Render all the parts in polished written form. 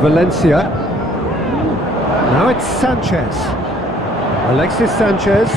Valencia. Now it's Sanchez. Alexis Sánchez.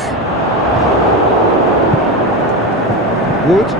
Wood.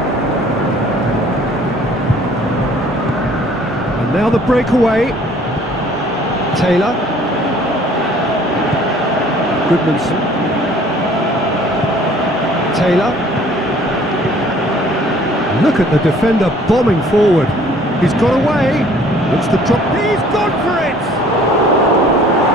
And now the breakaway. Taylor. Goodmanson. Taylor. Look at the defender bombing forward. He's got away. Looks to drop. He's gone for it!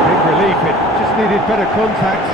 Big relief. It just needed better contact.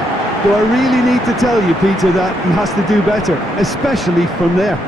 Do I really need to tell you, Peter, that he has to do better, especially from there?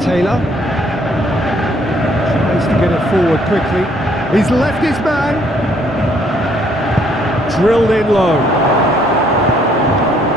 Taylor tries to get it forward quickly. He's left his man. Drilled in low.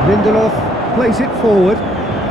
Lindelof plays it forward.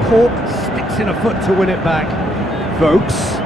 Cork sticks in a foot to win it back. Vokes.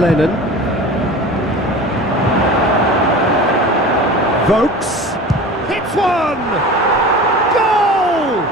Lennon. Vokes. Hits one! Goal!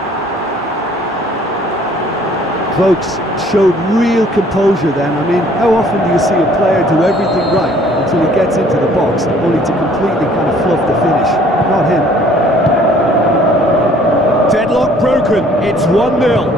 Vokes showed real composure then. I mean, how often do you see a player do everything right until he gets into the box, only to completely kind of fluff the finish? Not him. Deadlock broken, it's 1-0.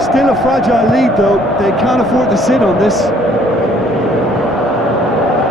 Still a fragile lead though, they can't afford to sit on this.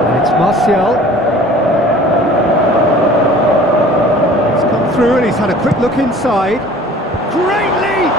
And it's Martial. It's come through and he's had a quick look inside. Great leap!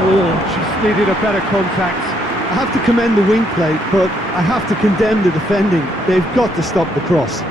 Oh, just needed a better contact. I have to commend the wing play, but I have to condemn the defending. They've got to stop the cross.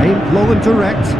Aimed low and direct.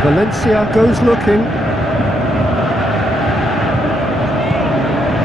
Valencia goes looking.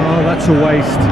Oh, that's a waste.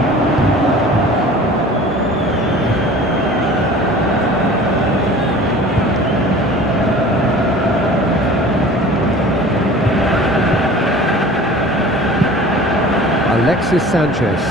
Alexis Sánchez.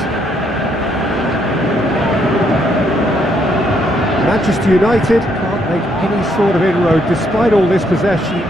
Manchester United can't make any sort of inroad despite all this possession.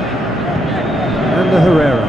And the Herrera.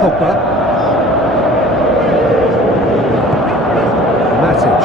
Pogba. Matic.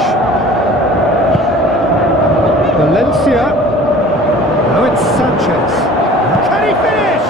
Valencia. Now it's Sanchez. Can he finish?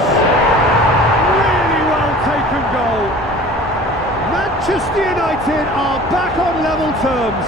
Really well taken goal. Manchester United are back on level terms.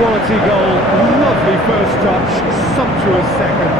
Quality goal, lovely first touch, sumptuous second.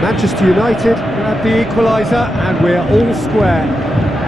Manchester United grab the equaliser and we're all square.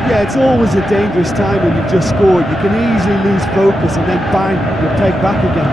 Yeah, it's always a dangerous time when you've just scored. You can easily lose focus and then bang, you're pegged back again.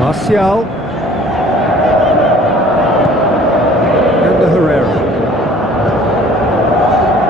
Martial. And the Herrera.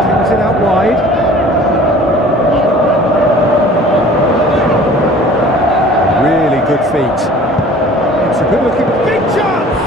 Kings it out wide. Really good feet. It's a good-looking big chance!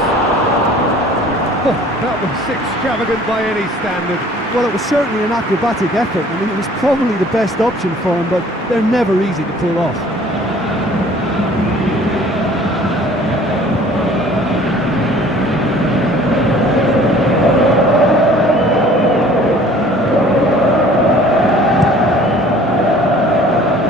Oh, that was extravagant by any standard. Well, it was certainly an acrobatic effort. I mean, it was probably the best option for him, but they're never easy to pull off.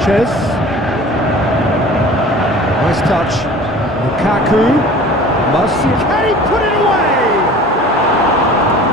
Sanchez. Nice touch. Lukaku. Martial. Can he put it away?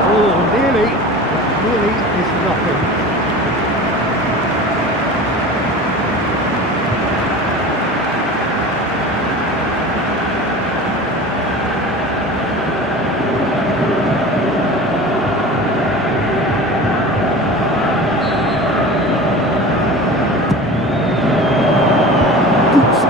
Oh, nearly. Nearly is nothing.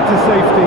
To safety.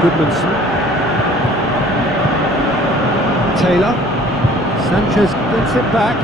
Goodmanson. Taylor. Sanchez gets it back.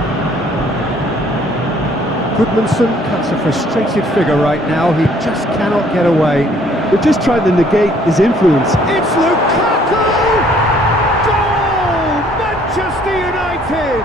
Goodmanson cuts a frustrated figure right now. He just cannot get away. They're just trying to negate his influence. It's Lukaku! Goal! Manchester United!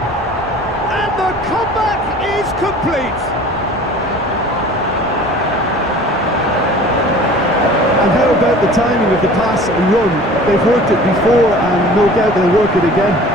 And the comeback is complete! And how about the timing of the pass and run? They've worked it before and no doubt they'll work it again.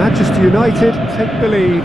Manchester United take the lead.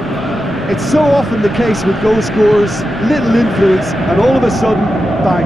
It's so often the case with goal scorers, little influence, and all of a sudden, bang.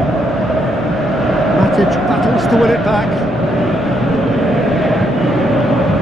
Matic battles to win it back.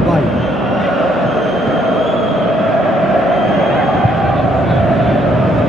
Right.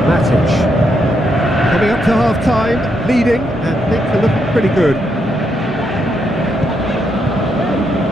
Matic coming up to half-time, leading, and things are looking pretty good.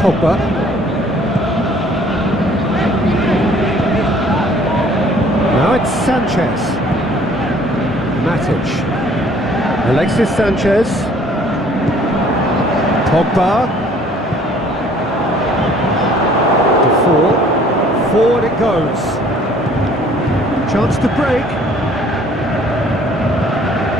Pogba. Now it's Sanchez. Matic. Alexis Sánchez. Pogba. Defoe. Forward it goes. Chance to break.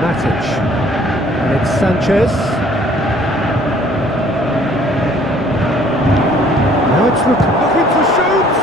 Matic. And it's Sanchez. Now it's looking to shoot.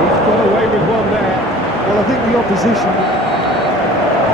He's got away with one there. Well, I think the opposition...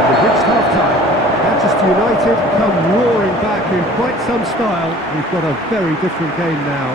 We've reached half-time. Manchester United come roaring back in quite some style. We've got a very different game now.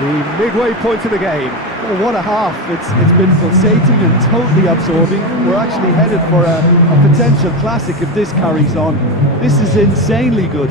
The midway point of the game. Well, what a half. It's been pulsating and totally absorbing. We're actually headed for a potential classic if this carries on. This is insanely good.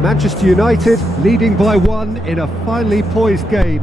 Manchester United leading by 1 in a finely poised game.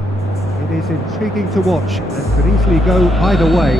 It is intriguing to watch and could easily go either way.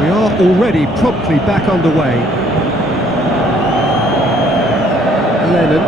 We are already promptly back underway. Lennon.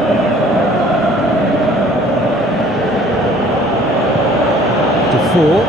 Defoe.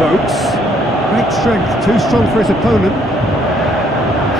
Vokes. Great strength, too strong for his opponent.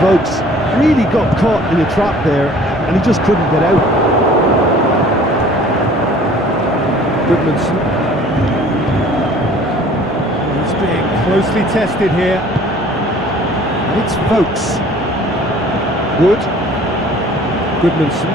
Vokes really got caught in a trap there and he just couldn't get out. Goodmanson. He's being closely tested here. And it's Vokes. Wood. Goodmanson.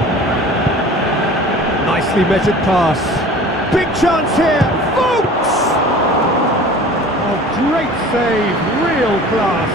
Nicely measured pass. Big chance here. Vokes! Oh, great save. Real class.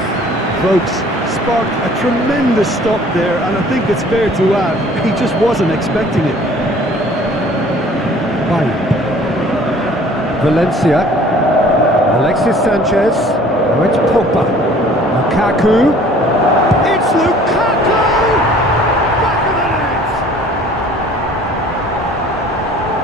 Vokes sparked a tremendous stop there, and I think it's fair to add, he just wasn't expecting it. Bye. Valencia. Alexis Sánchez. Now it's Pogba. Lukaku. It's Lukaku! Back of the net!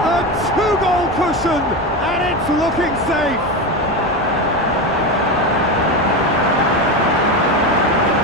A two-goal cushion, and it's looking safe.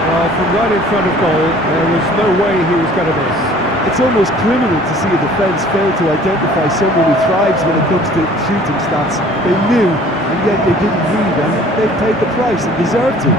Well, from right in front of goal, there was no way he was going to miss. It's almost criminal to see a defence fail to identify someone who thrives when it comes to shooting stats. They knew, and yet they didn't read, and they paid the price and deserved to.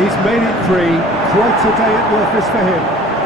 He's made it 3. Quite a day at the office for him.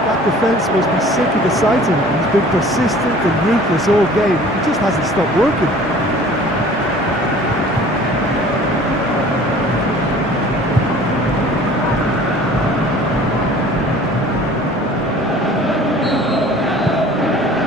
That defence must be sick of the sight of him. He's been persistent and ruthless all game. He just hasn't stopped working.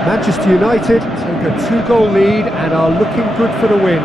Manchester United take a 2-goal lead and are looking good for the win.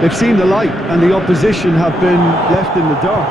They've seen the light and the opposition have been left in the dark.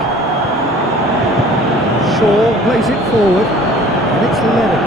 Shaw plays it forward, and it's Lennon.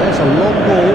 There's a long ball.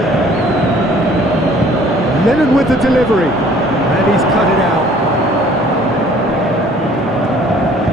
Lennon with the delivery, and he's cut it out.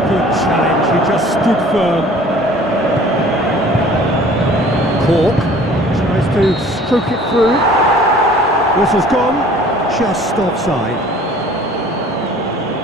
Good challenge, he just stood firm. Cork tries to stroke it through. Whistle's gone, just offside.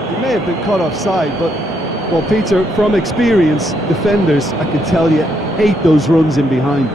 He may have been caught offside, but, well, Peter, from experience, defenders, I can tell you, hate those runs in behind.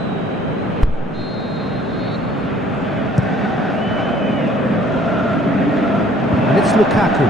And it's Lukaku.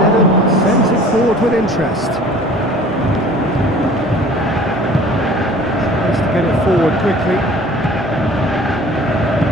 Lennon sends it forward with interest. Tries to get it forward quickly.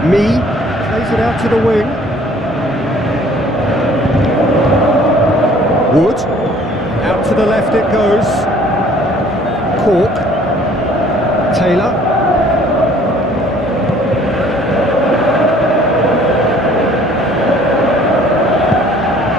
Plays it out to the wing. Wood, out to the left it goes. Cork, Taylor.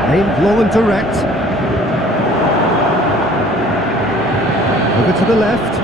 Aimed long and direct. Over to the left.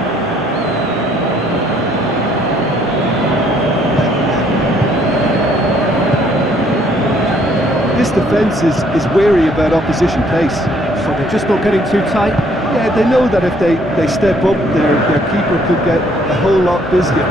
This defence is wary about opposition pace. So they're just not getting too tight. Yeah, they know that if they step up, their keeper could get a whole lot busier.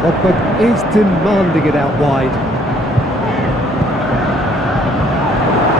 Pogba is demanding it out wide.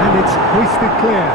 And it's hoisted clear.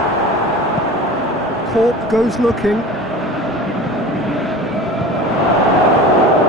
Cork goes looking.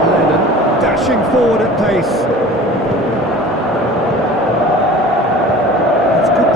Lennon dashing forward at pace.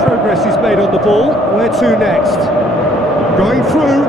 Progress he's made on the ball. Where to next? Going through.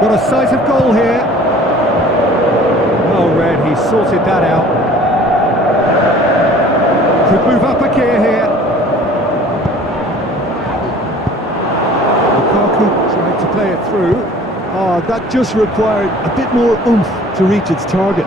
Got a sight of goal here. Oh, Red, he sorted that out. Could move up a gear here. Lukaku trying to play it through. Oh, that just required a bit more oomph to reach its target.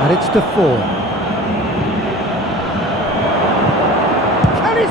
And it's Defoe.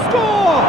Score!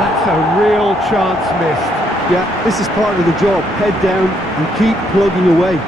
That's a real chance missed. Yeah, this is part of the job. Head down and keep plugging away.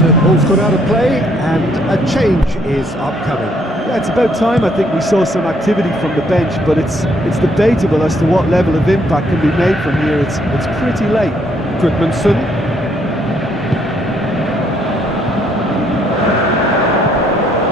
So ball's got out of play and a change is upcoming. Yeah, it's about time I think we saw some activity from the bench, but it's debatable as to what level of impact can be made from here. It's pretty late. Goodmanson.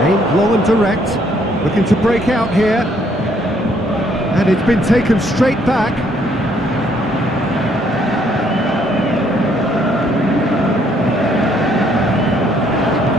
Aimed long and direct, looking to break out here. And it's been taken straight back.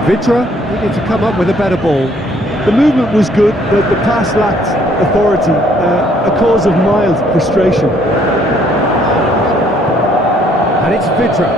Vidra needed to come up with a better ball. The movement was good, but the pass lacked authority, a cause of mild frustration. And it's Vidra.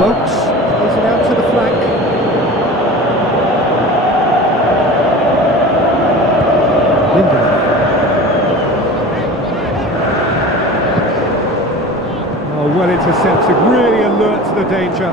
Vokes plays it out to the flank. Lindelof. Oh, well intercepted, really alert to the danger.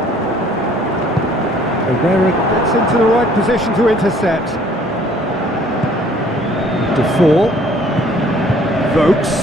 Herrera gets into the right position to intercept. Defoe. Vokes.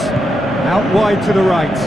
Out wide to the right.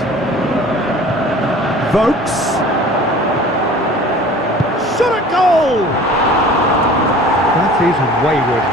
Vokes. Shot at goal! That is wayward.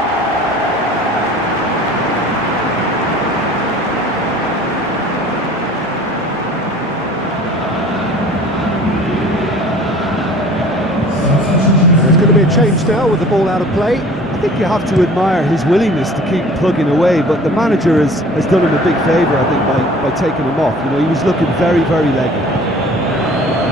There's going to be a change now with the ball out of play. I think you have to admire his willingness to keep plugging away, but the manager has done him a big favour, I think, by taking him off. You know, he was looking very, very leggy.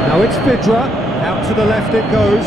Now it's Vidra, out to the left it goes.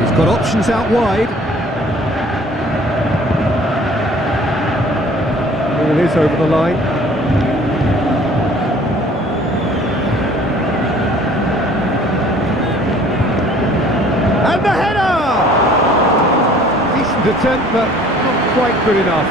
He's got options out wide. Ball is over the line. And the header! Decent attempt, but not quite good enough.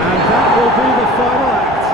And that will be the final act.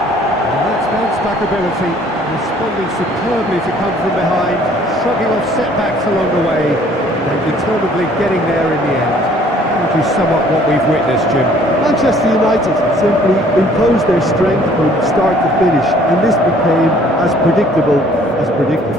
And that's bounce-back ability, responding superbly to come from behind, shrugging off setbacks along the way, and determinedly getting there in the end. How would you sum up what we've witnessed, Jim? Manchester United simply imposed their strength from start to finish, and this became as predictable as predicted.